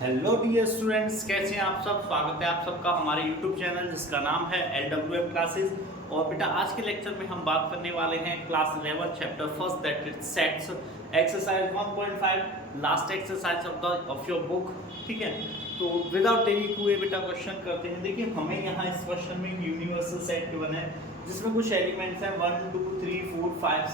Hello dear students, कैसे हैं आप सब। स्वागत है आप सबका हमारे यूट्यूब चैनल जिसका नाम है LWM क्लासेस। और बेटा आज के लेक्चर में हम बात करने वाले हैं class 11 chapter first that is sets exercise 1.5 last exercise of your book. ठीक है, तो विदाउट देरी हुए बेटा क्वेश्चन करते हैं। देखिए हमें यहाँ इस क्वेश्चन में यूनिवर्सल सेट गिवन है जिसमें कुछ एलिमेंट्स हैं 1 2 3 4 5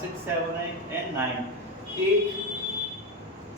6 7 8 एंड 9। एक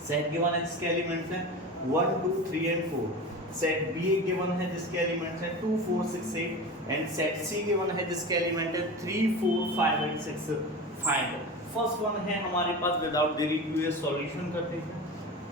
सेट गिवन है जिसके एलिमेंट्स हैं 1 2 3 एंड 4। सेट बी गिवन है जिसके एलिमेंट्स हैं 2 4 6 8 एंड सेट सी गिवन है जिसके एलिमेंट है 3 4 5 8 6 फाइंड। फर्स्ट वन है हमारे पास, विदाउट देरी हुए सॉल्यूशन करते हैं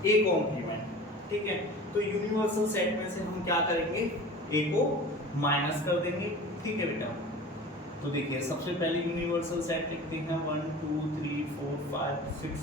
ए कॉम्प्लीमेंट। ठीक है, तो यूनिवर्सल सेट में से हम क्या करेंगे, ए को माइनस कर देंगे। ठीक है बेटा, तो देखिए सबसे पहले यूनिवर्सल सेट लिखते हैं 1 2 3 4 5 6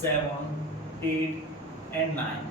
7 8 एंड 9।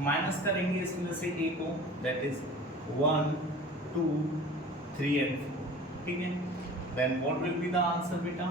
माइनस करेंगे इसमें से ए को, दैट इज 1 2 3 एंड 4। ठीक है, then what will be the answer बेटा,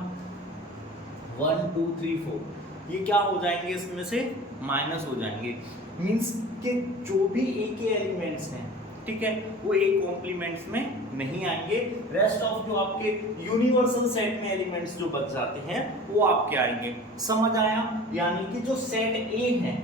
1 2 3 4 ये क्या हो जाएंगे, इसमें से माइनस हो जाएंगे। मींस कि जो भी ए के एलिमेंट्स हैं, ठीक है, वो ए कॉम्प्लीमेंट्स में नहीं आएंगे। रेस्ट ऑफ जो आपके यूनिवर्सल सेट में एलिमेंट्स जो बच जाते हैं वो आपके आएंगे। समझ आया? यानी कि जो सेट ए है,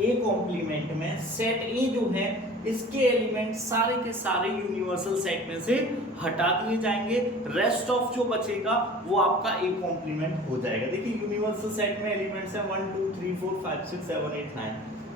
ए कॉम्प्लीमेंट में सेट ए जो है इसके एलिमेंट सारे के सारे यूनिवर्सल सेट में से हटा दिए जाएंगे। रेस्ट ऑफ जो बचेगा वो आपका ए कॉम्प्लीमेंट हो जाएगा। देखिए यूनिवर्सल सेट में एलिमेंट्स है 1 2 3 4 5 6 7 8 9।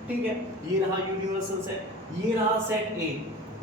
ठीक है, ये रहा यूनिवर्सल सेट, ये रहा सेट ए।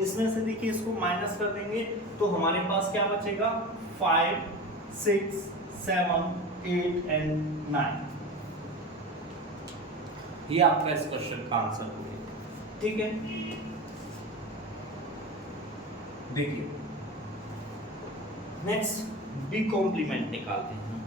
इसमें से देखिए इसको माइनस कर देंगे तो हमारे पास क्या बचेगा, 5 6 7 8 एंड 9। ये आपका इस क्वेश्चन का आंसर हो गया। ठीक है, देखिए नेक्स्ट बी कॉम्प्लीमेंट निकालते हैं।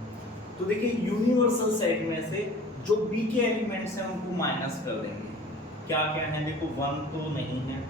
तो देखिए यूनिवर्सल सेट में से जो बी के एलिमेंट्स हैं उनको माइनस कर देंगे। क्या क्या है, देखो 1 तो नहीं है,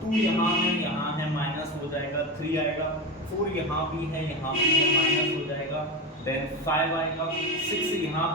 2 यहाँ है माइनस हो जाएगा, 3 आएगा, 4 यहाँ भी है माइनस हो जाएगा, देन 5 आएगा, 6 यहाँ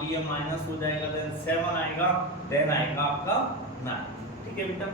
भी है माइनस हो जाएगा, देन 7 आएगा, देन आएगा आपका 9। ठीक है बेटा,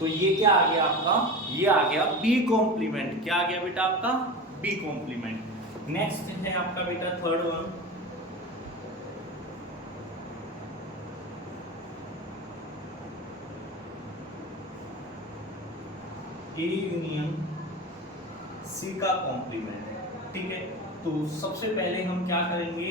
तो ये क्या आ गया आपका, ये आ गया बी कॉम्प्लीमेंट। क्या आ गया बेटा आपका, बी कॉम्प्लीमेंट। नेक्स्ट है आपका बेटा third one, A union C का कॉम्प्लीमेंट है। ठीक है, तो सबसे पहले हम क्या करेंगे,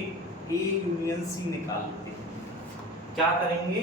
ए यूनियन सी निकाल लेते हैं। क्या करेंगे,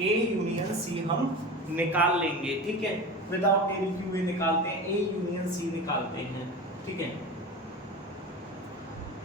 ए यूनियन सी हम निकाल लेंगे। ठीक है, विदाउट देरी हुए निकालते हैं, ए यूनियन सी निकालते हैं। ठीक है,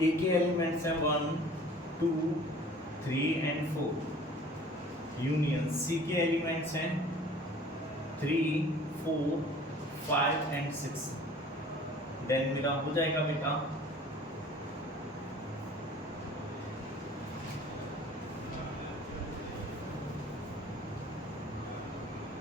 ए के एलिमेंट्स हैं 1 2 3 एंड 4। यूनियन सी के एलिमेंट्स हैं 3 4 5 एंड 6। देन मेरा हो जाएगा बेटा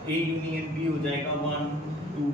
ए यूनियन बी हो जाएगा 1 2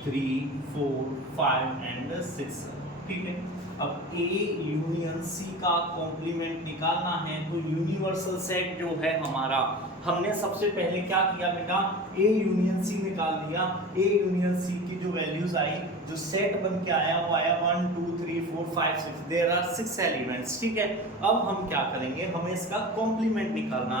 3 4 5 एंड 6। ठीक है, अब ए यूनियन सी का कॉम्प्लीमेंट निकालना है तो यूनिवर्सल सेट जो है हमारा, हमने सबसे पहले क्या किया बेटा, ए यूनियन सी निकाल दिया। ए यूनियन सी की जो वैल्यूज आई, जो सेट बन के आया वो आया 1 2 3 4 5 6। There are 6 elements. ठीक है, अब हम क्या करेंगे, हमें इसका कॉम्प्लीमेंट निकालना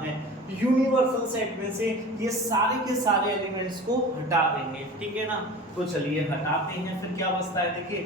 है। यूनिवर्सल सेट में से ये सारे के सारे एलिमेंट्स को हटा देंगे। ठीक है ना, तो चलिए हटाते हैं। फिर क्या बचता है, देखिए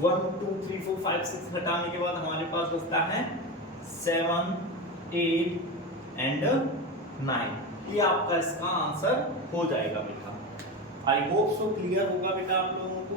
1 2 3 4 5 6 हटाने के बाद हमारे पास बचता है 7 8 एंड 9। ये आपका इसका आंसर हो जाएगा बेटा। आई होप सो क्लियर होगा बेटा आप लोगों को।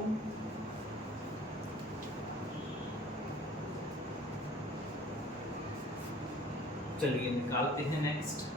चलिए निकालते हैं नेक्स्ट।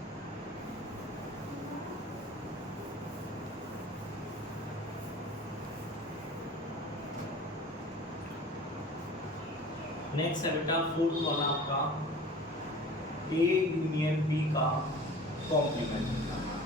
नेक्स्ट है बेटा फोर्थ वाला आपका, ए यूनियन बी का कॉम्प्लीमेंट निकालना।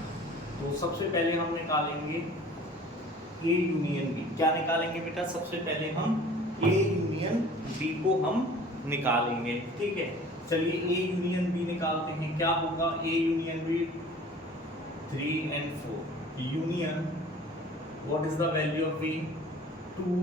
तो सबसे पहले हम निकालेंगे ए यूनियन बी। क्या निकालेंगे बेटा, सबसे पहले हम ए यूनियन बी को हम निकालेंगे। ठीक है, चलिए ए यूनियन बी निकालते हैं। क्या होगा, A union B 3 and 4 union what is the value of B 2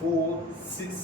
4 6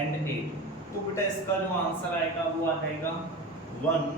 and 8। तो बेटा इसका जो आंसर आएगा वो आ जाएगा 1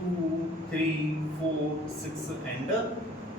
2 3 4 6 and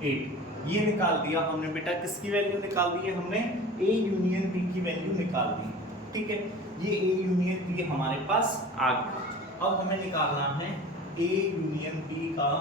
8। ये निकाल दिया हमने बेटा, किसकी वैल्यू निकाल दी है हमने, A यूनियन B की वैल्यू निकाल दी। ठीक है, ये A यूनियन B हमारे पास आ गया। अब हमें निकालना है A यूनियन B का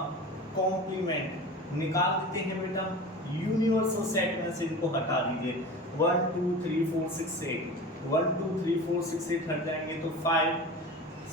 कॉम्प्लीमेंट। निकाल देते हैं बेटा, यूनिवर्सल सेट में से इनको हटा दीजिए। 1 2 3 4 6 8 1 2 3 4 6 8 हट जाएंगे तो 5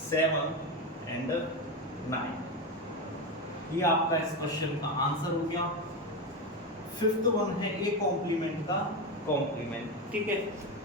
7 and 9। ये आपका इस क्वेश्चन का आंसर हो गया। फिफ्थ वन है ए कॉम्प्लीमेंट का कॉम्प्लीमेंट। ठीक है,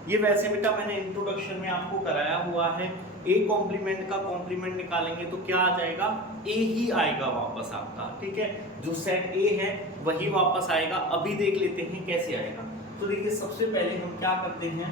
ये वैसे बेटा मैंने इंट्रोडक्शन में आपको कराया हुआ है। ए कॉम्प्लीमेंट का कॉम्प्लीमेंट निकालेंगे तो क्या आ जाएगा, ए ही आएगा वापस आपका। ठीक है, जो सेट ए है वही वापस आएगा। अभी देख लेते हैं कैसे आएगा। तो देखिए सबसे पहले हम क्या करते हैं,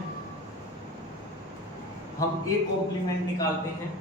हम ए कॉम्प्लीमेंट निकालते हैं।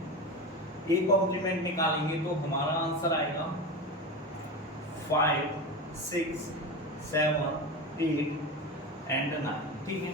ए कॉम्प्लीमेंट निकालेंगे तो हमारा आंसर आएगा 5 6 7 8 and 9। ठीक है,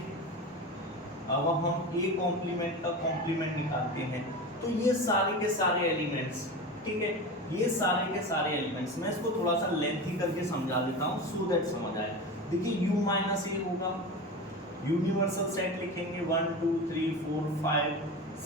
अब हम ए कॉम्प्लीमेंट का कॉम्प्लीमेंट निकालते हैं तो ये सारे के सारे एलिमेंट्स, ठीक है, ये सारे के सारे एलिमेंट्स, मैं इसको थोड़ा सा लेंथी करके समझा देता हूँ सो दैट समझ आए। देखिए u माइनस ए होगा, यूनिवर्सल सेट लिखेंगे 1 2 3 4 5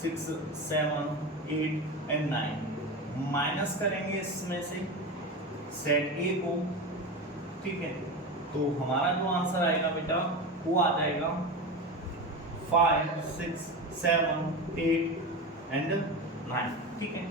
6 7 8 and 9। माइनस करेंगे इसमें से सेट ए को। ठीक है, तो हमारा जो आंसर आएगा बेटा वो आ जाएगा 5 6 7 8 and 9। ठीक है,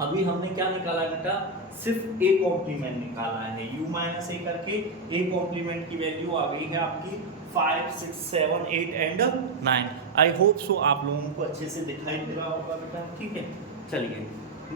अभी हमने क्या निकाला बेटा, सिर्फ ए कॉम्प्लीमेंट निकाला है। u माइनस ए करके ए कॉम्प्लीमेंट की वैल्यू आ गई है आपकी 5 6 7 8 and 9। आई होप सो आप लोगों को अच्छे से दिखाई दे रहा होगा बेटा। ठीक है, चलिए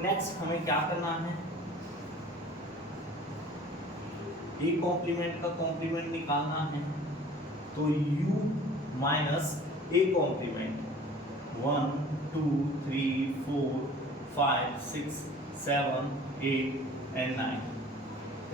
नेक्स्ट हमें क्या करना है, ए कॉम्प्लीमेंट का कॉम्प्लीमेंट निकालना है। तो u minus A complement 1 2 3 4 5 6 7 8 and 9,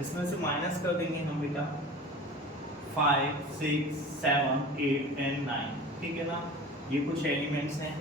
इसमें से माइनस कर देंगे हम बेटा 5 6 7 8 and 9। ठीक है ना, ये कुछ एलिमेंट्स हैं।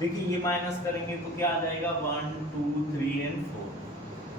देखिए ये माइनस करेंगे तो क्या आ जाएगा 1 2 3 and 4,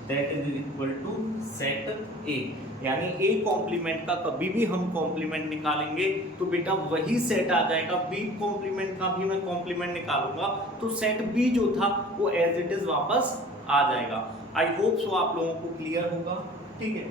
that is equal to set A. यानी ए कॉम्प्लीमेंट का कभी भी हम कॉम्प्लीमेंट निकालेंगे तो बेटा वही सेट आ जाएगा। बी कॉम्प्लीमेंट का भी मैं कॉम्प्लीमेंट निकालूंगा तो सेट बी जो था वो एज इट इज वापस आ जाएगा। आई होप सो आप लोगों को क्लियर होगा। ठीक है,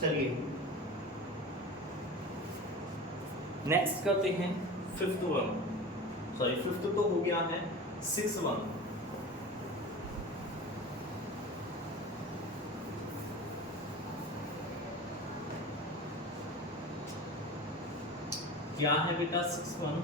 चलिए नेक्स्ट करते हैं फिफ्थ तो हो गया है 6 1। क्या है बेटा 6 1,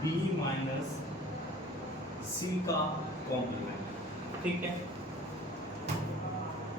b माइनस सी का कॉम्प्लीमेंट। ठीक है,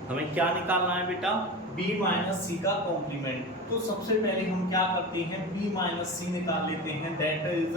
हमें क्या निकालना है बेटा, b माइनस सी का कॉम्प्लीमेंट। तो सबसे पहले हम क्या करते हैं, b माइनस सी निकाल लेते हैं, दैट इज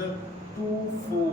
2 4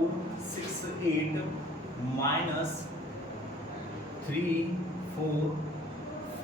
6 8 माइनस 3 4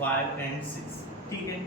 5 and 6। ठीक है,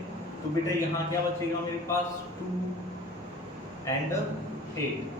तो बेटा यहाँ क्या बचेगा मेरे पास 2 and 8।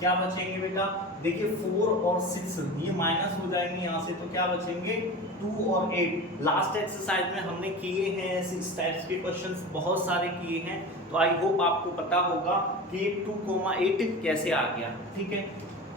क्या बचेंगे बेटा, देखिए 4 और 6 ये माइनस हो जाएंगे यहाँ से, तो क्या बचेंगे 2 और 8। लास्ट एक्सरसाइज में हमने किए हैं 6 टाइप्स के क्वेश्चंस, बहुत सारे किए हैं। तो आई होप आपको पता होगा कि 2,8 कैसे आ गया। ठीक है,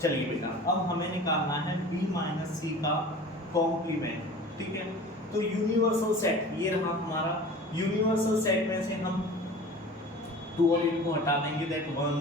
चलिए बेटा अब हमें निकालना है b माइनस सी का कॉम्प्लीमेंट। ठीक है, तो यूनिवर्सल सेट ये रहा हमारा। यूनिवर्सल सेट में से हम 2 और 8 को हटा देंगे, दैट 1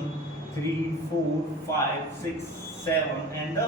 3 4 5 6 7 and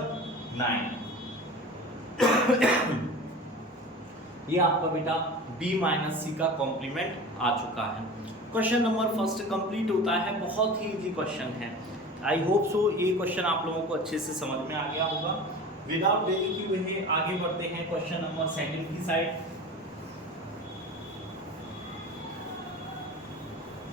9। ये आपका बेटा b माइनस सी का कॉम्प्लीमेंट आ चुका है। क्वेश्चन नंबर फर्स्ट कंप्लीट होता है, बहुत ही इजी क्वेश्चन है। आई होप सो ये क्वेश्चन आप लोगों को अच्छे से समझ में आ गया होगा। विदाउट देरी की वजह आगे बढ़ते हैं क्वेश्चन नंबर सेकंड की side.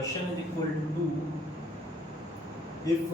Question is equal to if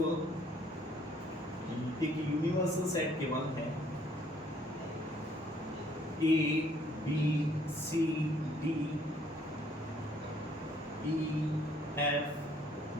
एक यूनिवर्सल सेट केवल है A B C D E F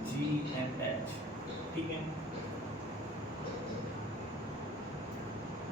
G and H, ठीक है।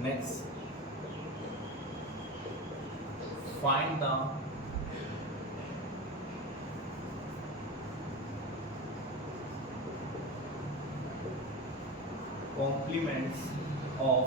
Next, find the complements of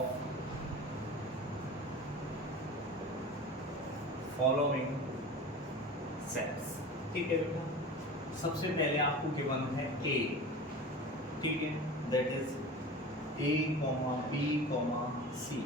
following sets, ठीक है बेटा। सबसे पहले आपको गिवन है a, ठीक है, that is a, b, c।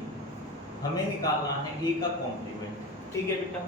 हमें निकालना है a का कॉम्प्लीमेंट, ठीक है बेटा।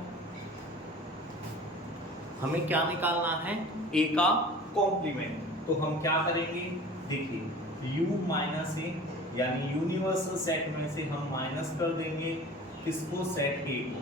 हमें क्या निकालना है? a का कॉम्प्लीमेंट। तो हम क्या करेंगे, देखिए u माइनस ए, यानी यूनिवर्सल सेट में से हम माइनस कर देंगे किसको? सेट ए को,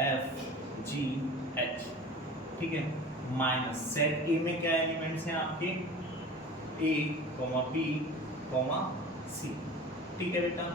एफ जी एच, ठीक है। माइनस सेट ए में क्या एलिमेंट्स हैं आपके? ए, बी, सी, ठीक है बेटा।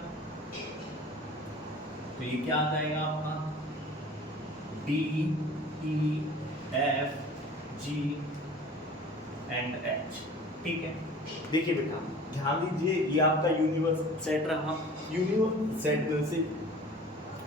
तो ये क्या आ जाएगा आपका? D E F G and H, ठीक है। देखिए बेटा, ध्यान दीजिए, ये आपका यूनिवर्सल सेट रहा। यूनिवर्सल सेट में से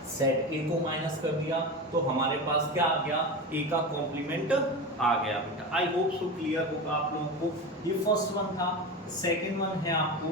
सेट ए को माइनस कर दिया तो हमारे पास क्या आ गया? ए का कॉम्प्लीमेंट आ गया बेटा। आई होप सो क्लियर होगा आप लोगों को। ये फर्स्ट वन था। सेकंड वन है आपको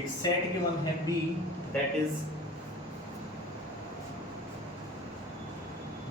एक सेट गिवन है B, that is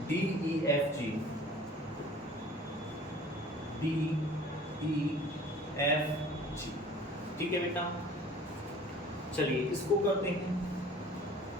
D E F G, D E F G, ठीक है बेटा। चलिए इसको करते हैं।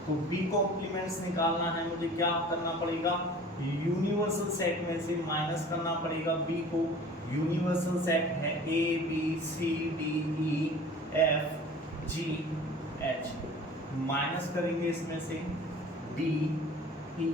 तो बी कॉम्प्लीमेंट्स निकालना है मुझे, क्या करना पड़ेगा? यूनिवर्सल सेट में से माइनस करना पड़ेगा बी को। यूनिवर्सल सेट है A B C D E F G H, minus करेंगे इसमें से D E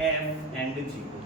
F and G को।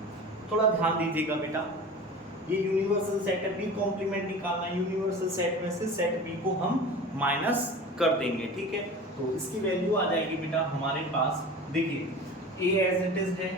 थोड़ा ध्यान दीजिएगा बेटा, ये यूनिवर्सल सेट है, बी कॉम्प्लीमेंट निकालना है। यूनिवर्सल सेट में से सेट बी को हम माइनस कर देंगे, ठीक है। तो इसकी वैल्यू आ जाएगी बेटा हमारे पास, देखिए ए एज इट इज है,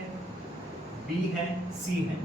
बी है, सी है,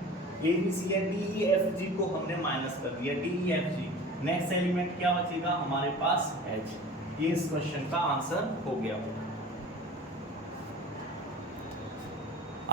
ए बी सी है, डी ई एफ जी को हमने माइनस कर दिया, डी ई एफ जी। नेक्स्ट एलिमेंट क्या बचेगा हमारे पास? एच। ये इस क्वेश्चन का आंसर हो गया बेटा।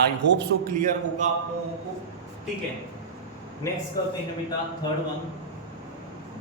आई होप सो क्लियर होगा आप लोगों को, ठीक है। नेक्स्ट करते हैं बेटा third one,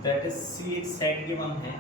that is C. एक सेट गिवन है,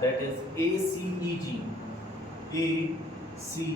that is A C E G, A C,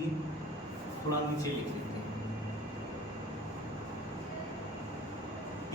थोड़ा नीचे लिख लेते हैं,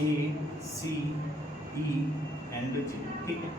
ए सी ई एंड जी, ठीक है।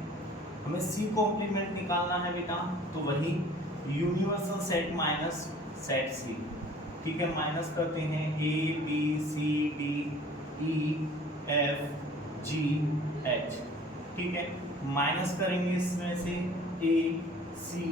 हमें सी कॉम्प्लीमेंट निकालना है बेटा, तो वही universal set minus set C, ठीक है। माइनस करते हैं A B C D E F G H, ठीक है। माइनस करेंगे इसमें से ए सी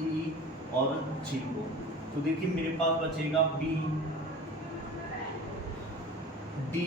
ई और जी को, तो देखिए मेरे पास बचेगा बी डी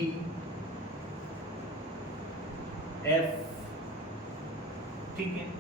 एफ, ठीक है।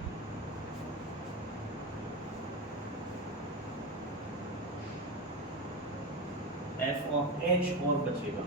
एफ और एच और बचेगा,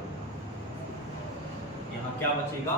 यहाँ क्या बचेगा?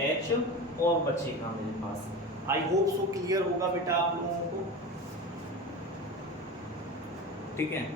एच और बचेगा मेरे पास। आई होप सो क्लियर होगा बेटा आप लोगों को, ठीक है।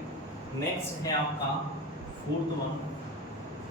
नेक्स्ट है आपका फोर्थ वन,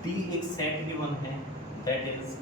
डी एक सेट गिवन है, that is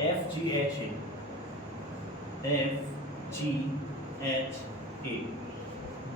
F G H A, F G H A.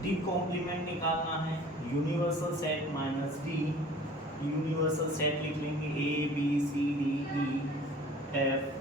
D complement निकालना है, universal set minus D, universal set लिख लेंगे A B C D E F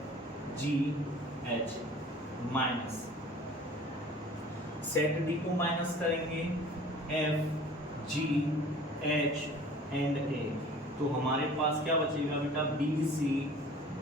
G H, minus set D को minus करेंगे F G H and A, तो हमारे पास क्या बचेगा बेटा? B C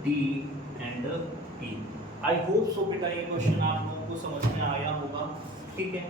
D and E. I hope so बेटा ये क्वेश्चन आप लोगों को समझ में आया होगा, ठीक है।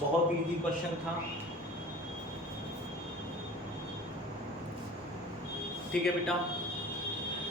बहुत इजी क्वेश्चन था। ठीक है बेटा,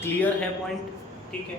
क्लियर है पॉइंट? ठीक है,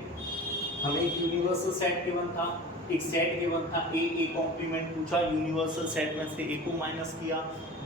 हमें एक यूनिवर्सल सेट गिवन था, एक सेट गिवन था, ए कॉम्प्लीमेंट पूछा, यूनिवर्सल सेट में से ए को माइनस किया,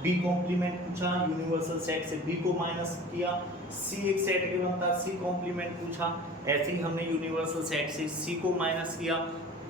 बी कॉम्प्लीमेंट पूछा, यूनिवर्सल सेट से बी को माइनस किया, सी एक सेट गिवन था, सी कॉम्प्लीमेंट पूछा, ऐसे ही हमने यूनिवर्सल सेट से सी को माइनस किया,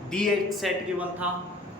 डी एक सेट गिवन था,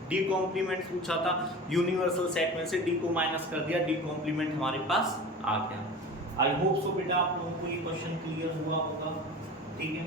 डी कॉम्प्लीमेंट पूछा था, यूनिवर्सल सेट में से डी को माइनस कर दिया, डी कॉम्प्लीमेंट हमारे पास आ गया। आई होप सो बेटा आप लोगों को ये क्वेश्चन क्लियर हुआ होगा। ठीक है,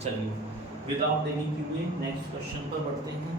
चलिए without any Q next question पर बढ़ते हैं।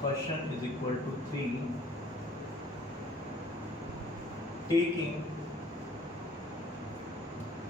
Question is equal to 3. Taking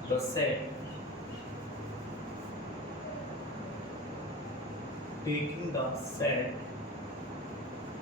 the set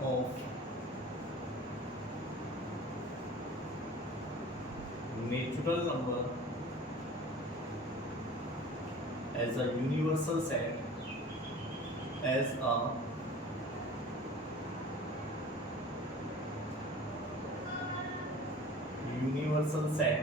of natural number as a universal set, as a universal set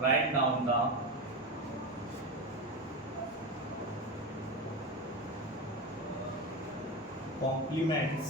write down the complements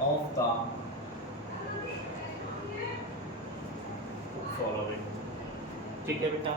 of the following। ठीक है बेटा,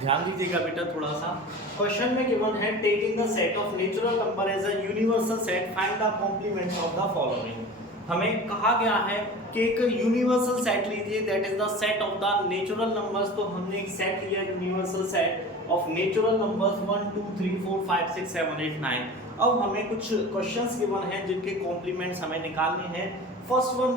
ध्यान दीजिएगा बेटा थोड़ा सा। क्वेश्चन में गिवन है taking the set of natural number as a universal set find the complements of the following. हमें कहा गया है कि एक यूनिवर्सल सेट लीजिए, that is the set of the natural numbers. तो हमने एक सेट लिया universal set of natural numbers 1 2 3 4 5 6 7 8 9। अब हमें कुछ क्वेश्चंस गिवन हैं जिनके कॉम्प्लीमेंट्स हमें निकालने हैं। फर्स्ट वन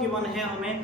गिवन है हमें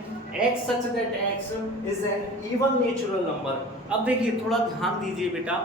x such that x is an even natural number। अब देखिए थोड़ा ध्यान दीजिए बेटा,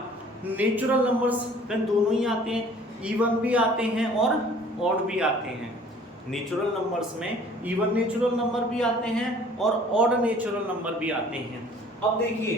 नेचुरल नंबर्स में दोनों ही आते हैं, इवन भी आते हैं और ऑड भी आते हैं। नेचुरल नंबर्स में इवन नेचुरल नंबर भी आते हैं और ऑड नेचुरल नंबर भी आते हैं। अब देखिए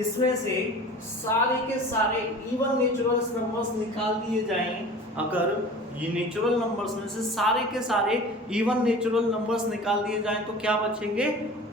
इसमें से सारे के सारे इवन नेचुरल नंबर्स निकाल दिए जाएं, अगर ये नेचुरल नंबर्स में से सारे के सारे इवन नेचुरल नंबर्स निकाल दिए जाएं तो क्या बचेंगे?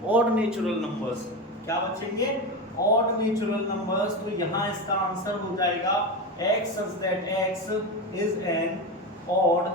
Odd natural numbers. क्या बचेंगे? Odd natural numbers. तो यहाँ इसका आंसर हो जाएगा x such that x is an odd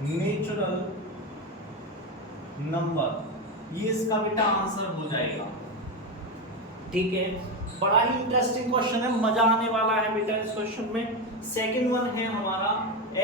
natural number. ये इसका बेटा आंसर हो जाएगा। ठीक है, बड़ा ही इंटरेस्टिंग क्वेश्चन है, मजा आने वाला है बेटा इस क्वेश्चन में। सेकंड वन है हमारा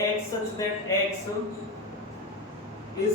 x such that x is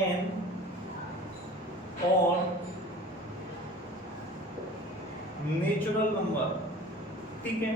an odd natural number. ठीक है,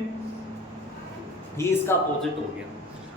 ये इसका अपोजिट हो गया।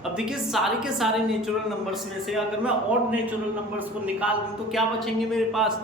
अब देखिए सारे के सारे नेचुरल नंबर्स में से अगर मैं ऑड नेचुरल नंबर्स को निकाल दूं तो क्या बचेंगे मेरे पास?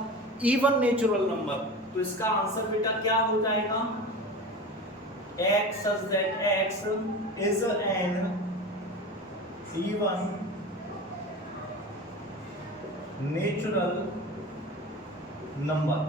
Even natural number. तो इसका आंसर बेटा क्या हो जाएगा? x such that x is an even natural number.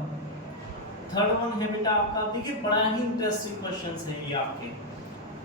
Third one है बेटा आपका, देखिए बड़ा ही इंटरेस्टिंग क्वेश्चंस हैं ये आपके।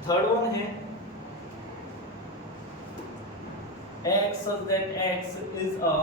थर्ड वन है x such that x is a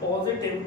positive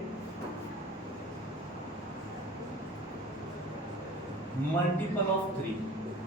multiple of 3।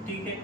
ठीक है,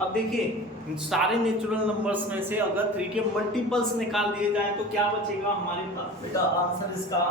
अब देखिए सारे नेचुरल नंबर्स में से अगर 3 के मल्टीपल्स निकाल दिए जाएं तो क्या बचेगा हमारे पास? बेटा आंसर इसका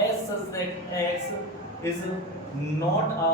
s such that x is not a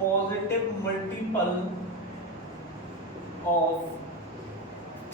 positive multiple of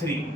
3।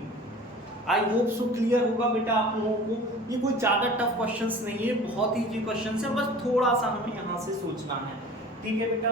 I hope so clear होगा बेटा आप लोगों को। ये कोई ज़्यादा टफ क्वेश्चंस नहीं है, बहुत इजी क्वेश्चंस है, बस थोड़ा सा हमें यहाँ से सोचना है। ठीक है बेटा,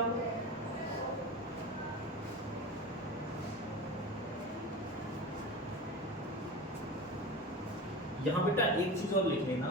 यहाँ बेटा एक चीज और लिख लेना,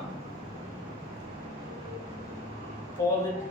positive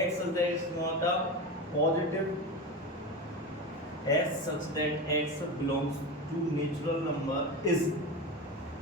x such that it's not a positive s such that x belongs to natural number is,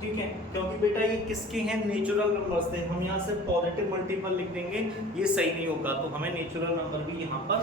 ठीक है, क्योंकि बेटा ये किसके हैं, नेचुरल नंबर्स थे, हम यहाँ से पॉजिटिव मल्टीपल लिख देंगे, ये सही नहीं होगा, तो हमें नेचुरल नंबर भी यहाँ पर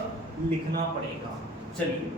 लिखना पड़ेगा। चलिए,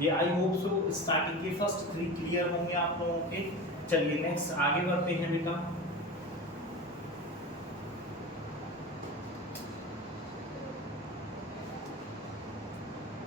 ये आई होप सो स्टार्टिंग के फर्स्ट 3 क्लियर होंगे आप लोगों के। चलिए नेक्स्ट आगे बढ़ते हैं बेटा।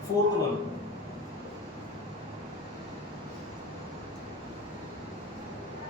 Fourth one,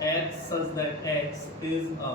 x such that x is a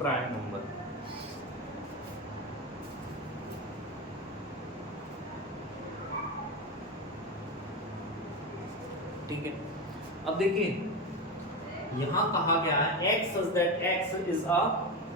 prime number। ठीक है, अब देखिए यहां कहा गया है x such that x is a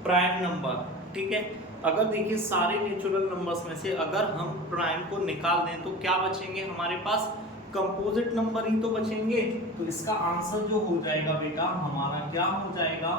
prime number। ठीक है, अगर देखिए सारे नेचुरल नंबर्स में से अगर हम प्राइम को निकाल दें तो क्या बचेंगे हमारे पास, कंपोजिट नंबर ही तो बचेंगे। तो इसका आंसर जो हो जाएगा बेटा हमारा क्या हो जाएगा,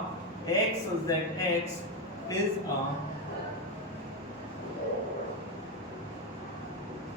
x such that x is a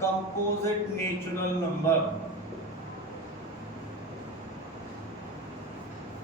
composite natural number।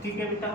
ठीक है बेटा,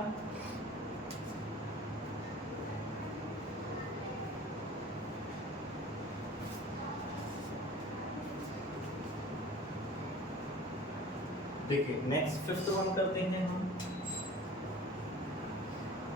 देखिए नेक्स्ट फिफ्थ वन करते हैं हम।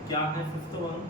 क्या है fifth one,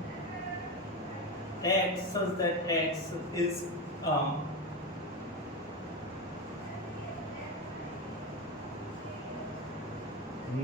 x such that x is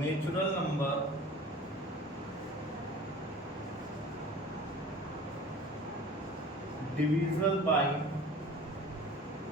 natural number divisible by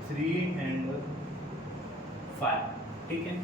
3 and 5। ठीक है,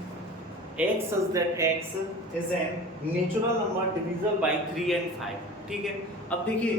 x such that x is an natural number divisible by 3 and 5। ठीक है, अब देखिए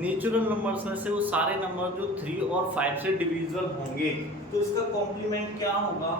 नेचुरल नंबर्स में से वो सारे नंबर जो 3 और 5 से डिविजिबल होंगे तो इसका कॉम्प्लीमेंट क्या होगा,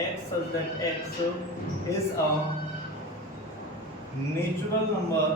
x such that x is a natural number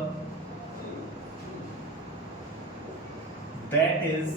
that is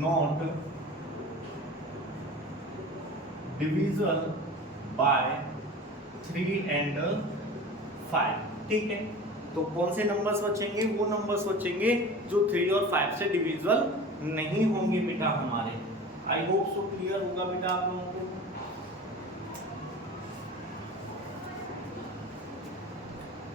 not divisible by 3 and 5। ठीक है, तो कौन से नंबर्स बचेंगे, वो नंबर्स बचेंगे जो 3 और 5 से डिविजिबल नहीं होंगे बेटा हमारे। आई होप सो क्लियर होगा बेटा आप लोगों को।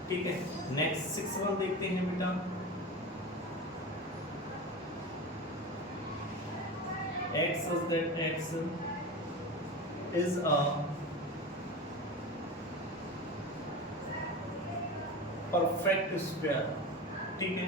ठीक है, नेक्स्ट 6 वन देखते हैं बेटा। x such that x is a perfect square। ठीक है,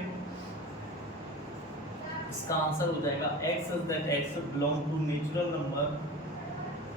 इसका आंसर हो जाएगा x such that x belong to natural number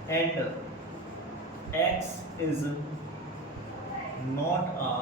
and x is not a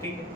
ठीक है,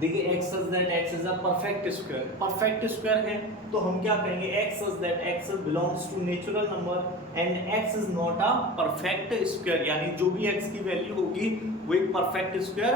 देखिए x such that x is a perfect square, perfect square है तो हम क्या कहेंगे, x such that x belongs to natural number and x is not a perfect square, यानी जो भी x की वैल्यू होगी वो एक परफेक्ट स्क्वायर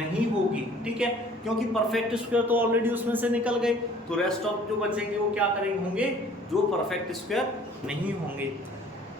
नहीं होगी। ठीक है, क्योंकि परफेक्ट स्क्वायर तो ऑलरेडी उसमें से निकल गए, तो रेस्ट ऑफ जो बचेंगे वो क्या करेंगे होंगे, जो परफेक्ट स्क्वायर नहीं होंगे।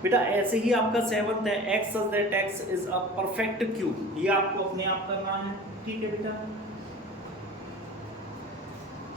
बेटा ऐसे ही आपका 7th है, x such that x is a perfect cube, ये आपको अपने आप करना है। ठीक है बेटा,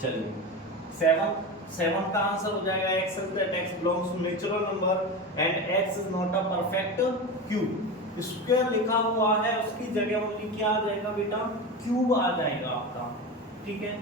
चलिए 7 का आंसर हो जाएगा x such that x belongs to natural number and x is not a perfect cube। Square लिखा हुआ है उसकी जगह ओनली क्या आ जाएगा बेटा, क्यूब आ जाएगा आपका। ठीक है,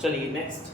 चलिए नेक्स्ट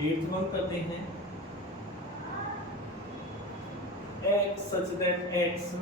8th वन करते हैं। x such that x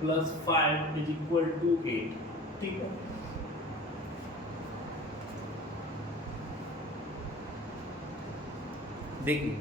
plus 5 is equal to 8. ठीक है, देखिए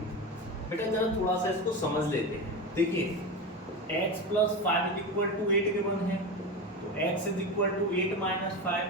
बेटा जरा थोड़ा सा इसको समझ लेते हैं। देखिए x plus 5 is equal to 8 given है, तो x is equal to 8 minus 5,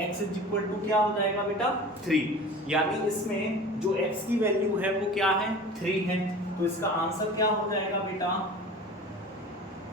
x is equal to क्या हो जाएगा बेटा 3, यानी इसमें जो x की वैल्यू है वो क्या है 3 है, तो इसका आंसर क्या हो जाएगा बेटा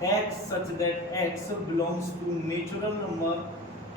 x such that x belongs to natural number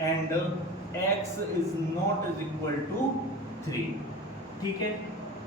and x is not is equal to 3। ठीक है,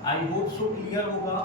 आई होप सो क्लियर होगा।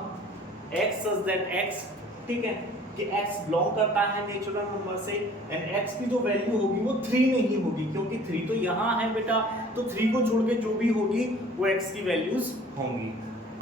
x such that x, ठीक है, कि x बिलोंग करता है नेचुरल नंबर से एंड x की जो वैल्यू होगी वो 3 नहीं होगी, क्योंकि 3 तो यहाँ है बेटा, तो 3 को छोड़ के जो भी होगी वो x की वैल्यूज होंगी।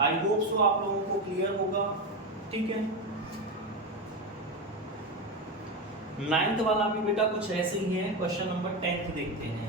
आई होप सो आप लोगों को क्लियर होगा। ठीक है, 9th वाला भी बेटा कुछ ऐसे ही है। क्वेश्चन नंबर 10 देखते हैं।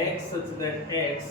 x such that x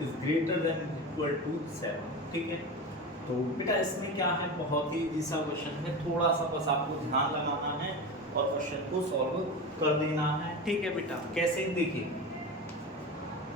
is greater than equal to 7। ठीक है, तो बेटा इसमें क्या है, बहुत ही इजी सा क्वेश्चन है, थोड़ा सा बस आपको ध्यान लगाना है और क्वेश्चन को सॉल्व कर देना है। ठीक है बेटा, कैसे देखिए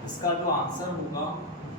इसका जो आंसर होगा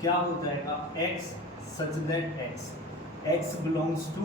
क्या हो जाएगा, x such that x belongs to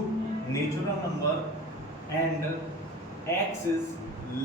natural number and x is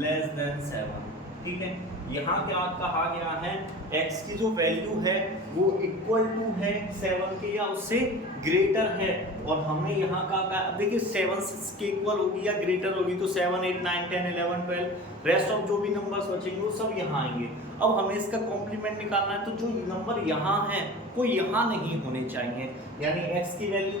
less than 7। ठीक है, यहाँ क्या कहा गया है, x की जो वैल्यू है वो इक्वल टू है 7 के या उससे ग्रेटर है, और हमें यहाँ का देखिए 7 के इक्वल होगी या ग्रेटर होगी तो 7 8 9 10 11 12 रेस्ट ऑफ जो भी नंबर्स बचेंगे वो सब यहाँ आएंगे। अब हमें इसका कॉम्प्लीमेंट निकालना है, तो जो नंबर यहाँ है वो यहाँ नहीं होने चाहिए, यानी x की वैल्यू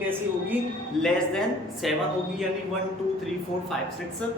कैसी होगी, लेस देन 7 होगी, यानी 1 2 3 4 5 6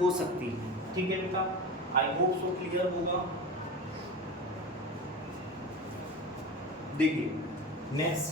हो सकती है। ठीक है बेटा, आई होप सो क्लियर होगा। देखिए नेक्स्ट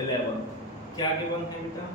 11 क्या गिवन है बेटा,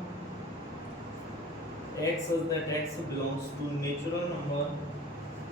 x such that x belongs to natural number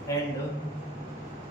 and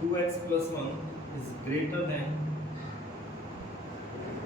2x plus 1 is greater than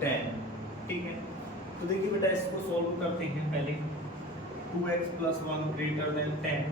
10। ठीक है, तो देखिए बेटा इसको सॉल्व करते हैं। पहले 2x plus 1 greater than 10,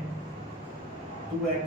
2x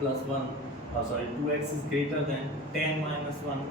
plus 1 2x is greater than 10 minus 1,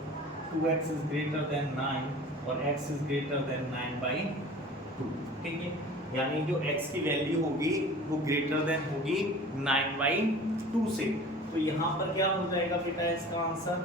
2x is greater than 9 और x is greater than 9 by 2। ठीक है, यानी जो x की वैल्यू होगी वो ग्रेटर देन होगी 9 by 2 से, तो यहाँ पर क्या हो जाएगा बेटा इसका answer,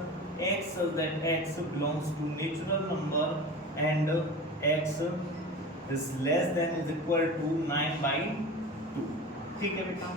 x such that x belongs to natural number and x is less than is equal to 9 by 2। ठीक है बेटा,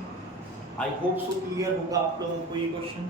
आई होप सो क्लियर होगा आप लोगों को ये क्वेश्चन।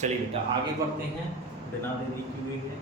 चलिए बेटा आगे बढ़ते हैं, बिना देरी की हुई है।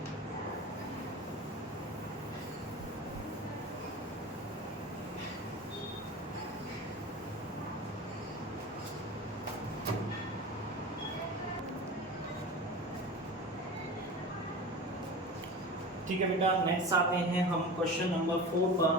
ठीक है बेटा, नेक्स्ट आते हैं हम क्वेश्चन नंबर 4 पर।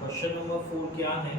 क्वेश्चन नंबर 4 क्या है,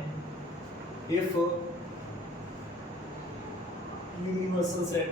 इफ यूनिवर्सल सेट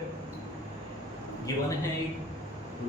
गिवन है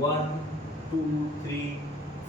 1 2 3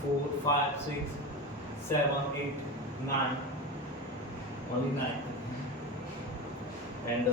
4 5 6 7 8 9 only 9 and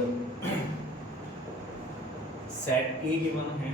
set A given है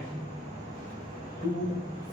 2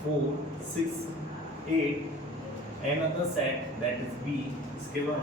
4 6 8, another set that is B is given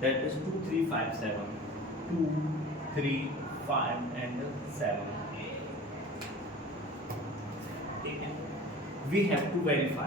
that is 2 3 5 7 2 3 5 and 7। ठीक है, we have to verify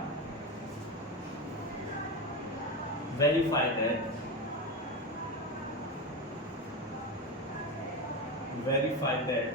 that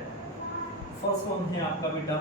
first one है आपका बेटा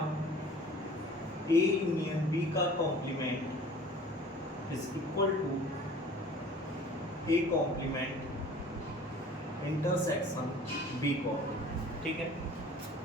ए यूनियन बी का complement is equal to A complement intersection B complement. ठीक है,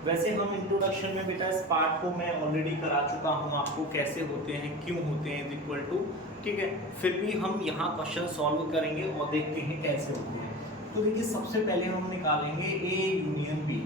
वैसे हम इंट्रोडक्शन में बेटा इस पार्ट को मैं ऑलरेडी करा चुका हूँ आपको, कैसे होते हैं, क्यों होते हैं, इज इक्वल टू। ठीक है, फिर भी हम यहाँ क्वेश्चन सॉल्व करेंगे और देखते हैं कैसे होते हैं। तो देखिए सबसे पहले हम निकालेंगे ए यूनियन बी।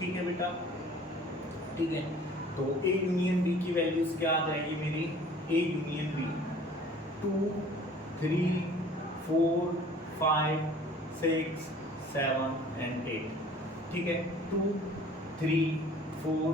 ठीक है बेटा, ठीक है, तो ए यूनियन बी की वैल्यूज क्या आ जाएगी मेरी, ए यूनियन बी 2 3 4 5 6 7 एंड 8। ठीक है, 2 3 4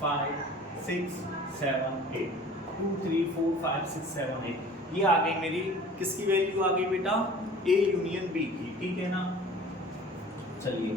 5 6 7 8, 2 3 4 5 6 7 8, ये आ गई मेरी किसकी वैल्यू आ गई बेटा, ए यूनियन बी की। ठीक है ना, चलिए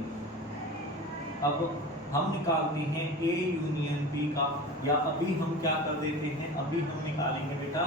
अब हम निकालते हैं ए यूनियन बी का, या अभी हम क्या कर देते हैं, अभी हम निकालेंगे बेटा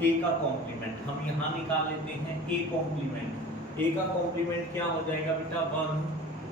ए का कॉम्प्लीमेंट। हम यहाँ निकाल लेते हैं ए कॉम्प्लीमेंट। ए का कॉम्प्लीमेंट क्या हो जाएगा बेटा, 1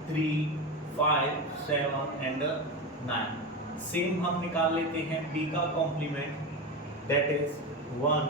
3 5 7 एंड 9। सेम हम निकाल लेते हैं बी का कॉम्प्लीमेंट, दैट इज 1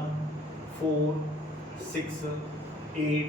4 6 8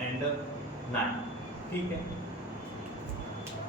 एंड 9। ठीक है,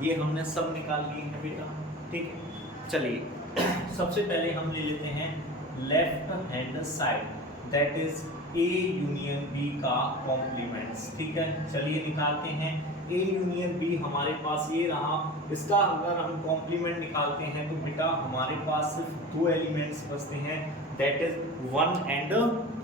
ये हमने सब निकाल लिए हैं बेटा। ठीक है, चलिए सबसे पहले हम ले लेते हैं left hand side, that is A union B का कॉम्प्लीमेंट्स। ठीक है, चलिए निकालते हैं ए यूनियन बी। हमारे पास ये रहा, इसका अगर हम कॉम्प्लीमेंट निकालते हैं तो बेटा हमारे पास सिर्फ 2 एलिमेंट्स बचते हैं, दैट इज 1 एंड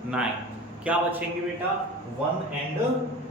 9। क्या बचेंगे बेटा, 1 एंड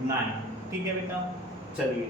9। ठीक है बेटा, चलिए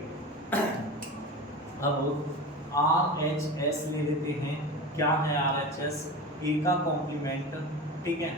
अब आर एच एस ले लेते हैं। क्या है आर एच एस, ए का कॉम्प्लीमेंट। ठीक है,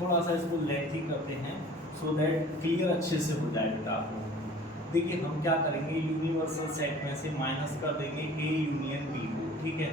थोड़ा सा इसको लेंथी करते हैं सो दैट क्लियर अच्छे से हो जाए बेटा आप लोगों को। देखिए हम क्या करेंगे, यूनिवर्सल सेट में से माइनस कर देंगे ए यूनियन बी को। ठीक है,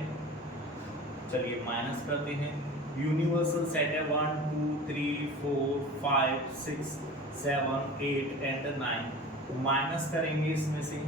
चलिए माइनस करते हैं। यूनिवर्सल सेट है 1 2 3 4 5 6 7 8 एंड 9, तो माइनस करेंगे इसमें से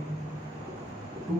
2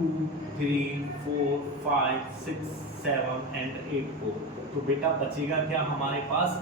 3 4 5 6 7 एंड 8 को, तो बेटा बचेगा क्या हमारे पास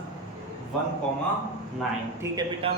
1,9। ठीक है बेटा,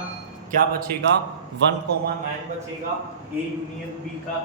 क्या बचेगा 1,9 बचेगा। ए यूनियन बी का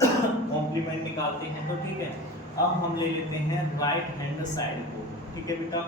कॉम्प्लीमेंट निकालते हैं तो ठीक है। अब हम ले लेते हैं राइट हैंड साइड को। ठीक है बेटा,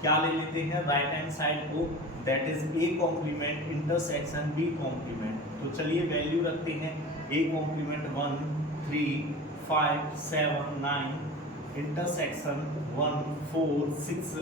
क्या ले लेते हैं राइट हैंड साइड को, that is A complement intersection B complement. तो चलिए वैल्यू रखते हैं, ए कॉम्प्लीमेंट 1 3 5 7 9 इंटरसेक्शन 1 4 6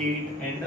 8 एंड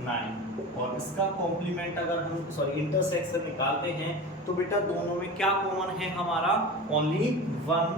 9, और इसका कॉम्प्लीमेंट अगर हम इंटरसेक्शन निकालते हैं तो बेटा दोनों में क्या कॉमन है हमारा, ओनली 1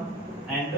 एंड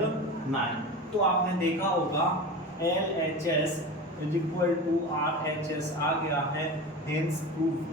9। तो आपने देखा होगा LHS is equal to RHS आ गया है, हेंस प्रूव्ड।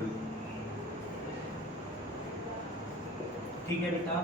ठीक है बेटा,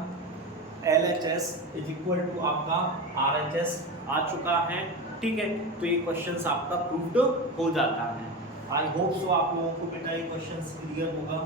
LHS इज इक्वल टू आपका RHS आ चुका है। ठीक है, तो ये क्वेश्चंस आपका प्रूव्ड हो जाता है। आई होप सो आप लोगों को बेटा ये क्वेश्चंस क्लियर होगा।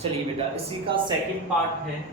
चलिए बेटा, इसी का सेकंड पार्ट है,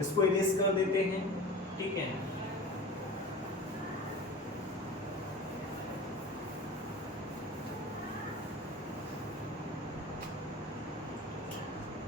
इसको इरेज कर देते हैं। ठीक है,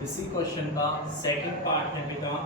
इसी क्वेश्चन का सेकंड पार्ट है बेटा,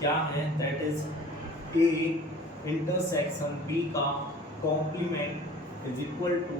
क्या है, that is A intersection B का complement is equal to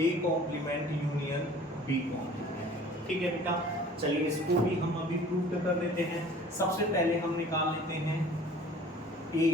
A complement union B complement. ठीक है बेटा, चलिए इसको भी हम अभी प्रूव कर देते हैं। सबसे पहले हम निकाल लेते हैं ए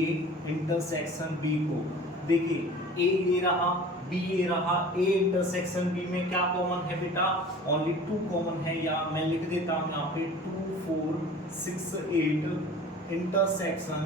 इंटरसेक्शन बी को। देखिए ए ये रहा, बी ये रहा, ए इंटरसेक्शन बी में क्या कॉमन है बेटा, ओनली 2 कॉमन है, या मैं लिख देता हूँ यहाँ पे 2 4 6 8 इंटरसेक्शन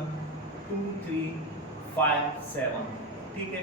2 3 5 7। ठीक है,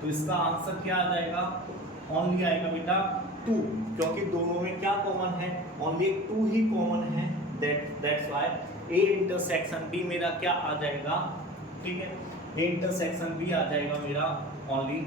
तो इसका आंसर क्या आ जाएगा, ओनली आएगा बेटा 2, क्योंकि दोनों में क्या कॉमन है, ओनली 2 ही कॉमन है, that's why A intersection B मेरा क्या आ जाएगा। ठीक है, ए इंटरसेक्शन बी आ जाएगा मेरा ओनली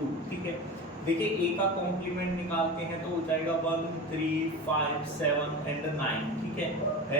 2। ठीक है, देखिए ए का कॉम्प्लीमेंट निकालते हैं तो हो जाएगा 1 3 5 7 एंड 9, ठीक है।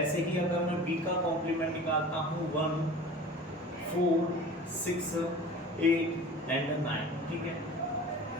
ऐसे ही अगर मैं बी का कॉम्प्लीमेंट निकालता हूँ 1 4 6 8 एंड 9, ठीक है।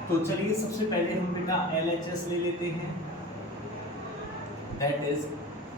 तो चलिए सबसे पहले हम बेटा LHS ले लेते हैं, that is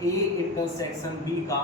A intersection B का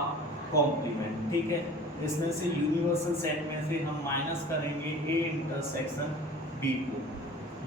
कॉम्प्लीमेंट, ठीक है। इसमें से यूनिवर्सल सेट में से हम माइनस करेंगे ए इंटरसेक्शन बी को।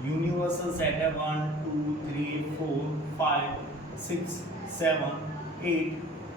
यूनिवर्सल सेट है 1 2 3 4 5 6 7 8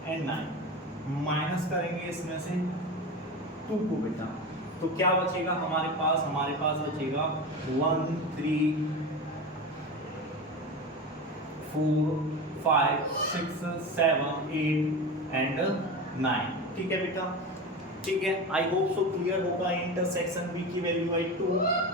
एंड 9, माइनस करेंगे इसमें से 2 को बेटा, तो क्या बचेगा हमारे पास बचेगा 1 3 4 5 6 7 8 एंड 9, ठीक है बेटा, ठीक है। आई होप सो क्लियर होगा। इंटरसेक्शन बी की वैल्यू आई 2,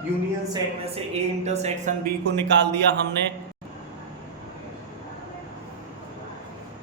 यूनियन सेट में से ए इंटरसेक्शन बी को निकाल दिया हमने,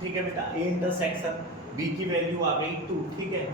ठीक है बेटा। ए इंटरसेक्शन बी की वैल्यू आ गई 2, ठीक है।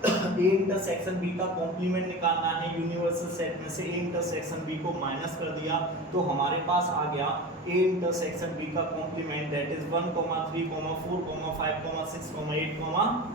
ए इंटरसेक्शन बी का कॉम्प्लीमेंट निकालना है यूनिवर्सल सेट में से ए इंटरसेक्शन बी को माइनस कर दिया तो हमारे पास आ गया ए इंटरसेक्शन बी का कॉम्प्लीमेंट, दैट इज 1 3 4 5 6 8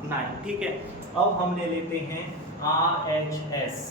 9, ठीक है। अब हम ले लेते हैं RHS,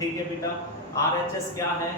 ठीक है बेटा। RHS क्या है?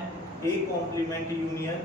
A complement union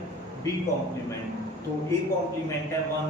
B complement, तो ए कॉम्प्लीमेंट है 1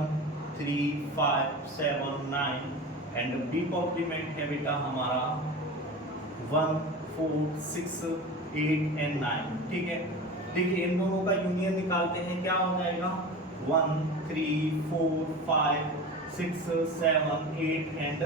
3 5 7 9 एंड बी कॉम्प्लीमेंट है बेटा हमारा 1 4 6 8 एंड 9, ठीक है। देखिए इन दोनों का यूनियन निकालते हैं, क्या हो जाएगा 1 3 4 5 6 7 8 एंड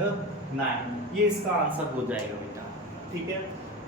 9, ये इसका आंसर हो जाएगा बेटा, ठीक है।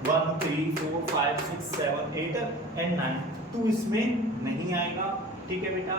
1 3 4 5 6 7 8 एंड 9, तो इसमें नहीं आएगा, ठीक है बेटा।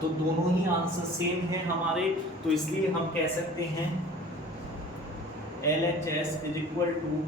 तो दोनों ही आंसर सेम है हमारे, तो इसलिए हम कह सकते हैं LHS is equal to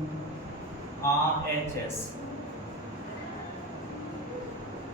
RHS,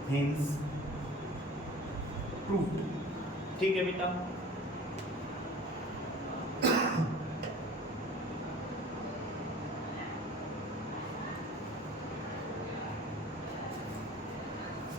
hence proved, ठीक है बेटा।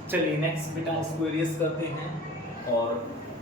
चलिए नेक्स्ट बेटा इसको इरेज करते हैं और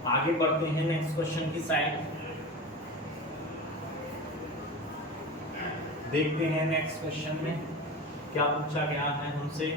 आगे बढ़ते हैं नेक्स्ट क्वेश्चन की साइड। देखते हैं नेक्स्ट क्वेश्चन में क्या पूछा गया है हमसे।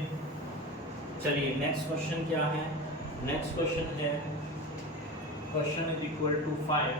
चलिए नेक्स्ट क्वेश्चन क्या है? नेक्स्ट क्वेश्चन है question is equal to 5,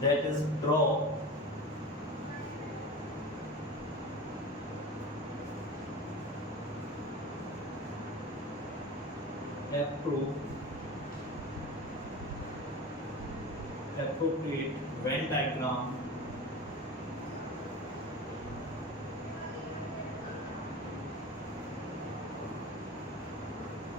that is draw appropriate Venn diagram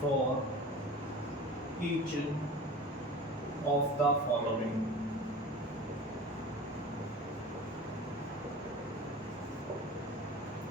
for each of the following.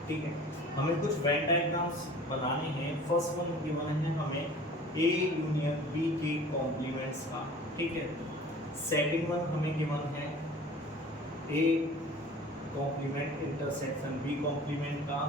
ठीक है, हमें कुछ वेन डायग्राम्स बनाने हैं। फर्स्ट वन गिवन है हमें ए यूनियन बी के कॉम्प्लीमेंट्स का, ठीक है। सेकंड वन हमें गिवन है A complement intersection B complement का।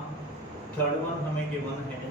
थर्ड वन हमें गिवन है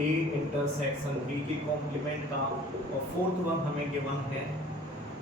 ए इंटरसेक्शन बी के कॉम्प्लीमेंट का। और फोर्थ वन हमें गिवन है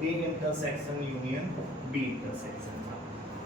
A intersection union B intersection का।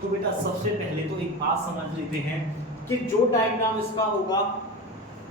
तो बेटा सबसे पहले तो एक बात समझ लेते हैं कि जो डायग्राम इसका होगा,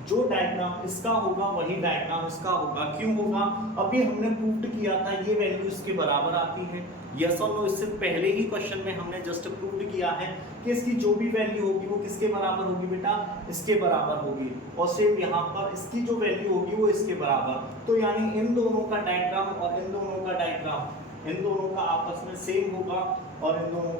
जो डायग्राम इसका होगा वही डायग्राम इसका होगा। क्यों होगा? अभी हमने प्रूव किया था ये वैल्यू इसके बराबर आती है। यस और नो, इससे पहले ही क्वेश्चन में हमने जस्ट प्रूव किया है कि इसकी जो भी वैल्यू होगी वो किसके बराबर होगी बेटा? इसके बराबर होगी। और सेम यहाँ पर इसकी जो वैल्यू होगी वो इसके बराबर। तो यानी इन दोनों का डायग्राम और इन दोनों का डायग्राम, इन दोनों का आपस में सेम होगा और इन दोनों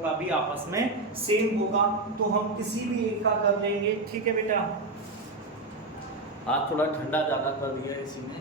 का भी आपस में सेम होगा। तो हम किसी भी एक का कर लेंगे, ठीक है बेटा। हाथ थोड़ा ठंडा ज्यादा कर दिया इसी में।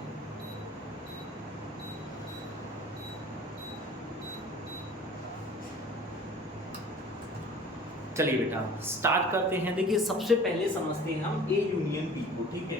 चलिए बेटा स्टार्ट करते हैं। देखिए सबसे पहले समझते हैं हम ए यूनियन बी को, ठीक है।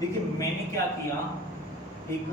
देखिए मैंने क्या किया, एक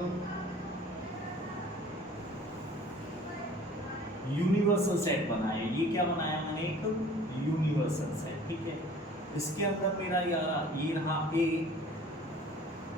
यूनिवर्सल सेट बनाया। ये क्या बनाया मैंने? एक यूनिवर्सल सेट, ठीक है। इसके अंदर मेरा ये रहा ए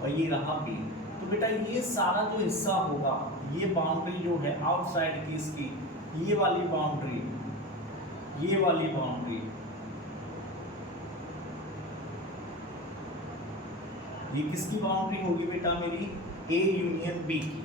और ये रहा बी। तो बेटा ये सारा जो हिस्सा होगा, ये बाउंड्री जो है आउटसाइड की इसकी, ये वाली बाउंड्री, ये वाली बाउंड्री, ये किसकी बाउंड्री होगी बेटा? मेरी ए यूनियन बी की।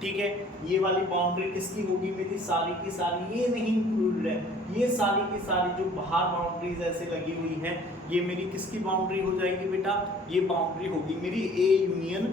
ठीक है, ये वाली बाउंड्री किसकी होगी? मेरी सारी की सारी, ये नहीं इंक्लूडेड है, ये सारी की सारी जो बाहर बाउंड्रीज ऐसे लगी हुई हैं, ये मेरी किसकी बाउंड्री हो जाएगी बेटा? ये बाउंड्री होगी मेरी ए यूनियन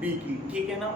बी की। ठीक है ना।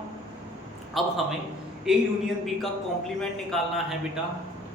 अब हमें ए यूनियन बी का कॉम्प्लीमेंट निकालना है बेटा,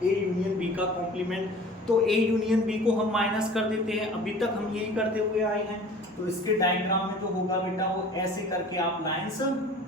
ए यूनियन बी का कॉम्प्लीमेंट। तो ए यूनियन बी को हम माइनस कर देते हैं, अभी तक हम यही करते हुए आए हैं। तो इसके डायग्राम में जो होगा बेटा वो ऐसे करके आप लाइंस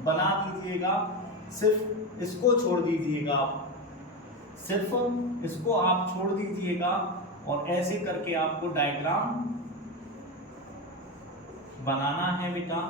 बना दीजिएगा, सिर्फ इसको छोड़ दीजिएगा, आप सिर्फ इसको आप छोड़ दीजिएगा और ऐसे करके आपको डायग्राम बनाना है बेटा।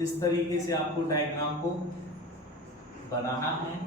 इस तरीके से आपको डायग्राम को बनाना है।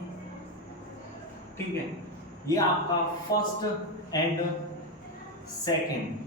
ठीक है, ये आपका फर्स्ट एंड सेकंड,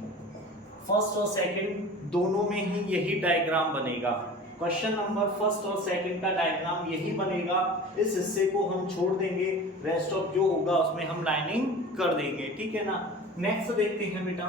फर्स्ट और सेकंड दोनों में ही यही डायग्राम बनेगा। क्वेश्चन नंबर फर्स्ट और सेकंड का डायग्राम यही बनेगा। इस हिस्से को हम छोड़ देंगे, रेस्ट ऑफ जो होगा उसमें हम लाइनिंग कर देंगे। ठीक है ना। नेक्स्ट देखते हैं बेटा,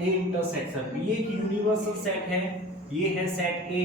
ए इंटरसेक्शन बी। ये एक यूनिवर्सल सेट है, ये है सेट ए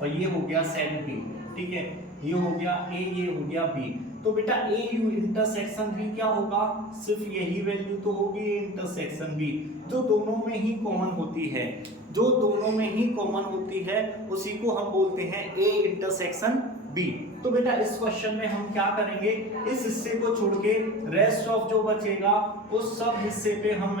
और ये हो गया सेट बी। ठीक है, ये हो गया ए, ये हो गया बी। तो बेटा ए इंटरसेक्शन बी क्या होगा? सिर्फ यही वैल्यू तो होगी ए इंटरसेक्शन बी, जो दोनों में ही कॉमन होती है, जो दोनों में ही कॉमन होती है उसी को हम बोलते हैं ए इंटरसेक्शन बी। तो बेटा इस क्वेश्चन में हम क्या करेंगे? इस हिस्से को छोड़ के रेस्ट ऑफ जो बचेगा उस सब हिस्से पे हम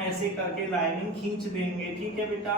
ऐसे करके लाइनिंग खींच देंगे। ठीक है बेटा,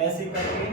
ऐसे करके।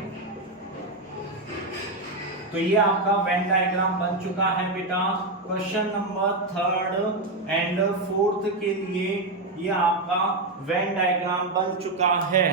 तो ये आपका वेन डायग्राम बन चुका है बेटा। Question number third and fourth के लिए ये आपका वेन डायग्राम बन चुका है।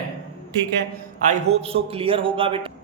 ठीक है, आई होप सो क्लियर होगा बेटा।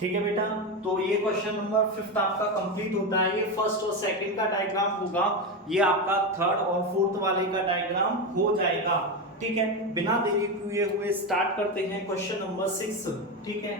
ठीक है बेटा, तो ये क्वेश्चन नंबर फिफ्थ आपका कंप्लीट होता है। ये फर्स्ट और सेकंड का डायग्राम होगा, ये आपका थर्ड और फोर्थ वाले का डायग्राम हो जाएगा। ठीक है, बिना देरी किए हुए स्टार्ट करते हैं क्वेश्चन नंबर 6। ठीक है,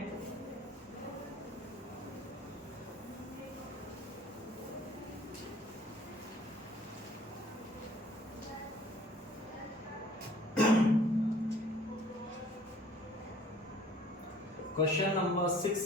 question number 6,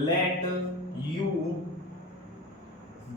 let U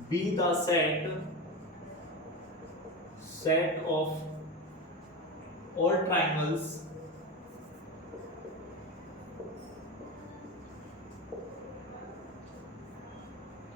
be the set of all triangles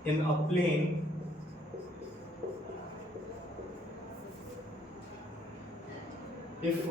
in a plane if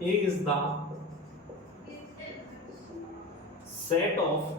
A is the set of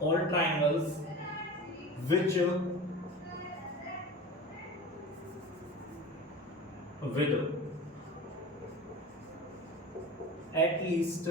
all triangles which with at least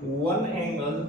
one angle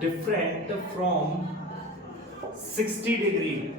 different from 60 degree,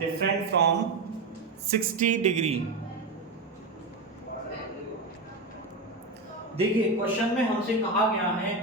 different from 60 degree. देखिए question में हमसे कहा गया है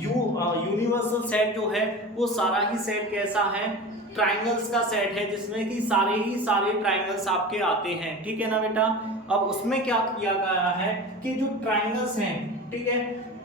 universal set जो है वो सारा ही सेट कैसा है? ट्राइंगल्स का सेट है, जिसमें कि सारे ट्राइंगल्स आपके आते हैं। ठीक है ना बेटा। अब उसमें क्या किया गया है कि जो ट्राइंगल्स हैं, ठीक है,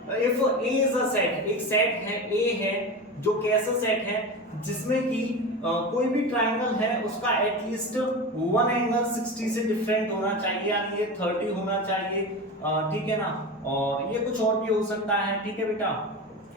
if A is a set, एक सेट है ए है जो कैसा सेट है जिसमें कि कोई भी ट्राइंगल है उसका एटलीस्ट वन एंगल 60 से डिफरेंट होना चाहिए, यानी ये 30 होना चाहिए। ठीक है ना, और ये कुछ और भी हो सकता है। ठीक है बेटा,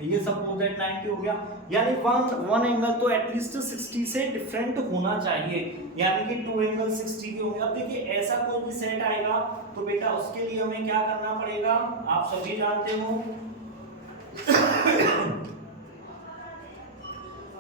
ये सपोज दैट 90 हो गया, यानी वन एंगल तो एटलीस्ट 60 से डिफरेंट होना चाहिए, यानी कि टू एंगल 60 के होंगे। अब देखिए ऐसा कोई भी सेट आएगा तो बेटा उसके लिए हमें क्या करना पड़ेगा, आप सभी जानते हो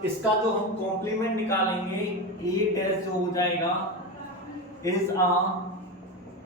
इसका जो हम कॉम्प्लीमेंट निकालेंगे ए डैश जो हो जाएगा is a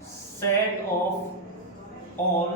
set of all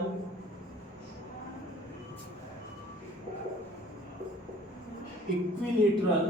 equilateral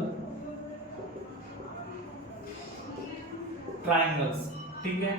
triangles. ठीक है,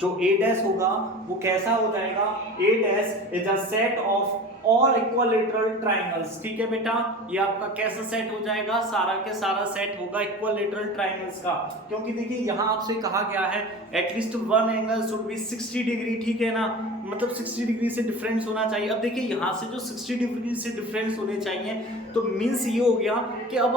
जो ए डैश होगा वो कैसा हो जाएगा, A dash is a set of all equilateral triangles. ठीक है बेटा, ये आपका कैसा सेट हो जाएगा, सारा के सारा सेट होगा इक्विलेटरल ट्राइंगल्स का। क्योंकि देखिए यहाँ आपसे कहा गया है at least one angle should be 60 degree. ठीक है ना, मतलब 60 डिग्री से डिफरेंस होना चाहिए। अब देखिए यहाँ से जो 60 डिग्री से डिफरेंस होने चाहिए, तो मीन्स ये हो गया कि अब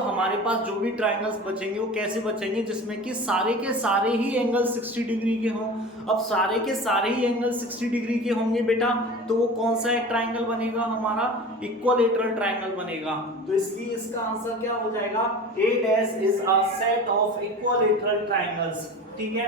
हमारे पास जो भी ट्राइंगल्स बचेंगे वो कैसे बचेंगे, जिसमें कि सारे के सारे ही एंगल 60 डिग्री के हों। अब सारे के सारे ही एंगल 60 डिग्री के होंगे बेटा, तो वो कौन सा एक ट्राइंगल बनेगा, हमारा इक्विलेटरल ट्राइंगल बनेगा। तो इसलिए इसका आंसर क्या हो जाएगा, A dash is a set of equilateral triangles. ठीक है,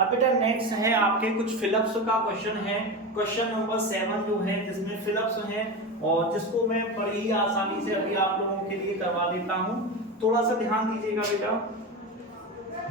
अब बेटा नेक्स्ट है आपके कुछ फिलअप्स का क्वेश्चन है, क्वेश्चन नंबर 7 जो है जिसमें फिलअप्स हैं और जिसको मैं बड़ी ही आसानी से अभी आप लोगों के लिए करवा देता हूं। थोड़ा सा ध्यान दीजिएगा बेटा।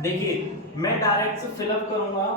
देखिए मैं डायरेक्ट से फिलअप करूंगा,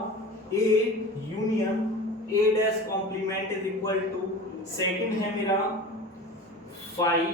A union A dash complement is equal to, second है मेरा 5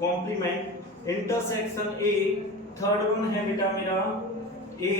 complement intersection A, third one है बेटा मेरा A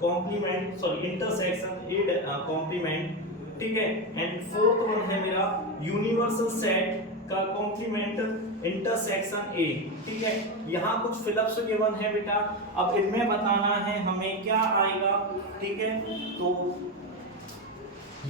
complement sorry intersection A complement. ठीक है, एंड फोर्थ वन है मेरा यूनिवर्सल सेट का कॉम्प्लीमेंट इंटरसेक्शन ए। ठीक है, यहाँ कुछ फिलअप्स गिवन है बेटा, अब इनमें बताना है हमें क्या आएगा। ठीक है, तो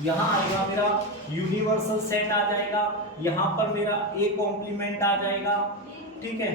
यहाँ आएगा मेरा यूनिवर्सल सेट आ जाएगा, यहाँ पर मेरा ए कॉम्प्लीमेंट आ जाएगा। ठीक है,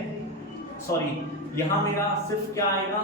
सॉरी यहाँ मेरा सिर्फ क्या आएगा,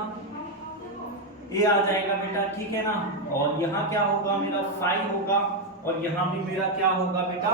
ए आ जाएगा बेटा। ठीक है ना, और यहाँ क्या होगा मेरा 5 होगा, और यहाँ भी मेरा क्या होगा बेटा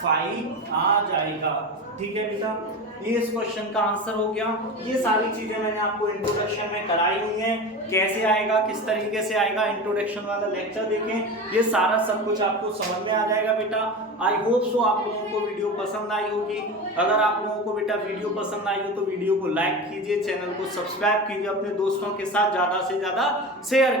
5 आ जाएगा। ठीक है बेटा, ये इस क्वेश्चन का आंसर हो गया। ये सारी चीजें मैंने आपको इंट्रोडक्शन में कराई हुई हैं, कैसे आएगा किस तरीके से आएगा, इंट्रोडक्शन वाला लेक्चर देखें, ये सारा सब कुछ आपको समझ में आ जाएगा बेटा। आई होप सो आप लोगों को वीडियो पसंद आई होगी। अगर आप लोगों को बेटा वीडियो पसंद आई हो तो वीडियो को लाइक कीजिए, चैनल को सब्सक्राइब कीजिए, अपने दोस्तों के साथ ज्यादा से ज्यादा शेयर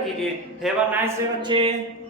कीजिए। हैव अ नाइस डे बच्चे।